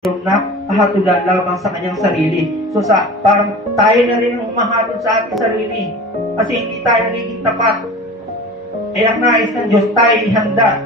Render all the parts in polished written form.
na hatulan lamang sa kanyang sarili. So parang tayo na rin ang umahatol sa ating sarili. Kasi hindi tayo nagiging tapat. Ay ang nais ng Diyos, tayo ihanda.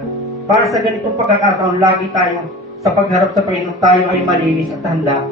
Para sa ganitong pagkakataon, lagi tayo sa pagharap sa Panginoon, tayo ay malinis at handa.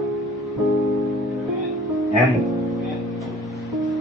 Yan.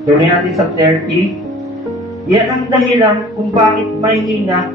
Tuloy natin sa 30. Yan ang dahilan kung bakit may hina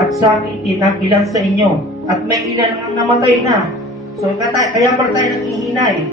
at sakitin ang ilan sa inyo. At may ilan ang namatay na. So, kaya pala tayo nanghihinay.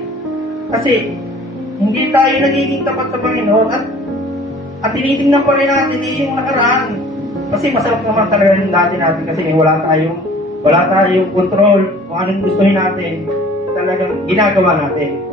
Kasi, hindi tayo nagiging tapat sa Panginoon at tinitingnan pa rin natin yung nakaraan. Kasi masarap naman talaga yung dati natin kasi wala tayong control kung anong gustuhin natin. Talagang ginagawa natin.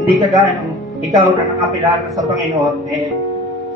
Hindi kagaya nung ikaw na nakapilala sa Panginoon,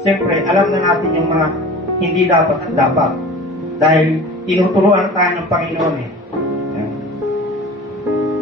siyempre, alam na natin yung mga hindi dapat at dapat. Dahil tinuturuan tayo ng Panginoon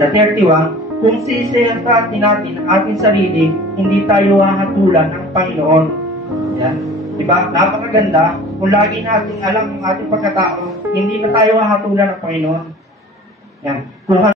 Sa 31, kung sisiyatatin natin ang ating sarili, hindi tayo hahatulan ng Panginoon. Yan. Diba? Napakaganda. Kung lagi natin alam yung ating pagkatao, hindi na tayo hahatulan ng Panginoon. Yan. Kung